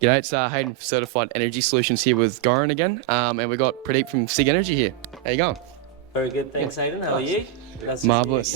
G'day, it's Hayden from Certified Energy Solutions here with Goran again, and we've got Pradeep from Sigenergy here. How you going? Very good, thanks Hayden. How are you? That's Marvellous.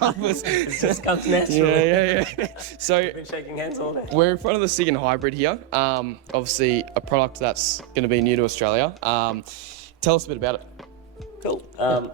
Marvellous. It just comes naturally. Yeah. So We've been shaking hands all day. we're in front of the Sigen Hybrid here. Obviously a product that's going to be new to Australia. Tell us a bit about it. Cool.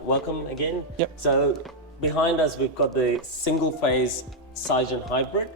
Welcome again. Yep. So behind us we've got the single phase Sigen Hybrid.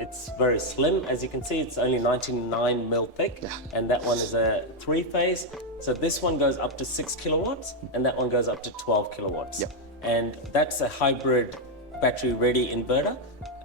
It's very slim. As you can see, it's only 99 mil thick, and that one is a 3-phase. So this one goes up to 6 kilowatts, and that one goes up to 12 kilowatts. Yep. And that's a hybrid battery-ready inverter.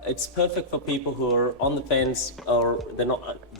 It's perfect for people who are on the fence or they're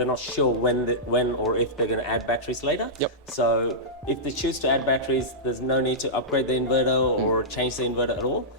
not sure when or if they're going to add batteries later. Yep. So if they choose to add batteries, there's no need to upgrade the inverter or change the inverter at all.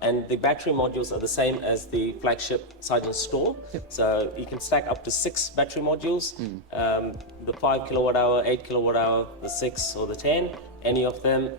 And the battery modules are the same as the flagship Sigen store. Yep. So you can stack up to 6 battery modules, the 5 kilowatt hour, 8 kilowatt hour, the 6 or the 10, any of them.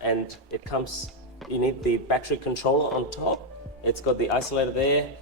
And it comes, you need the battery controller on top. It's got the isolator there.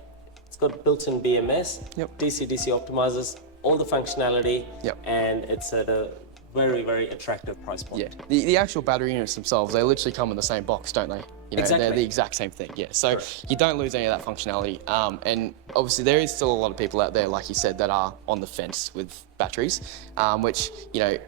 It's got built-in BMS, DC-DC optimizers, all the functionality, and it's at a very, very attractive price point. Yeah, the actual battery units themselves, they literally come in the same box, don't they? You know, Exactly. They're the exact same thing, yeah. So you don't lose any of that functionality. And obviously there is still a lot of people out there, like you said, that are on the fence with batteries, which, you know,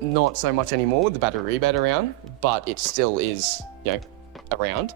not so much anymore with the battery rebate around, but it still is, you know, around.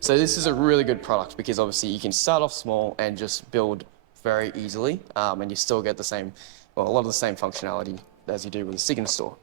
So this is a really good product because obviously you can start off small and just build very easily, and you still get the same, well, a lot of the same functionality as you do with the Sigen store,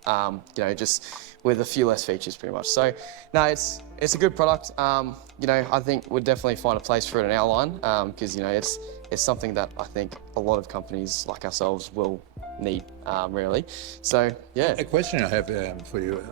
you know, just with a few less features pretty much. So no, it's a good product. You know, I think we'll definitely find a place for it in our line because, you know, it's something that I think a lot of companies like ourselves will need, really. So yeah. A question I have for you.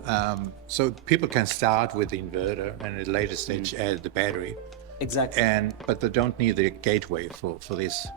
So people can start with the inverter and at a later stage add the battery. Exactly. But they don't need the gateway for this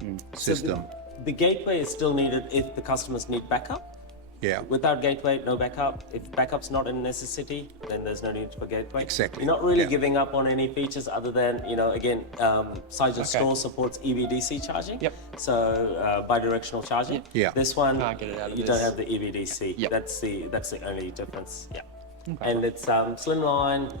system. So the gateway is still needed if the customers need backup. Yeah. Without gateway, no backup. If backup's not a necessity, then there's no need for gateway. Exactly. You're not really giving up on any features other than, you know, again, Sigen store supports EV-DC charging. Yep. So bidirectional charging. Yeah. This one, Can't get it out of you this. don't have the EV-DC. Yep. That's the only difference. Yeah. Okay. And it's slimline,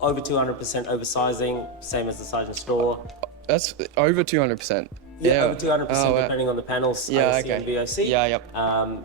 over 200% oversizing, same as the Sigen store. That's over 200%. Yeah, over 200% Oh, wow. depending on the panels, Yeah, IC and okay. VOC. Yeah, yep.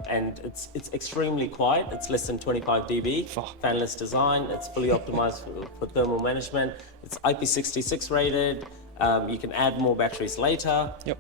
And it's extremely quiet. It's less than 25 dB. Fanless design. It's fully optimized for thermal management. It's IP66 rated. You can add more batteries later. Yep.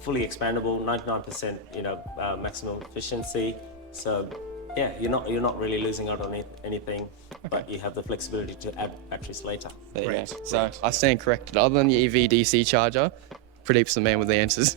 Fully expandable, 99%, you know, maximum efficiency. So yeah, you're not really losing out on anything, but you have the flexibility to add batteries later. There you Great, go. So I stand corrected. Other than the EV DC charger, Pradeep's the man with the answers.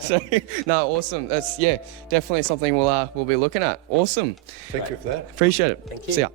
So no, awesome. That's definitely something we'll be looking at. Awesome. Thank you for that. Appreciate it. Thank you. See ya.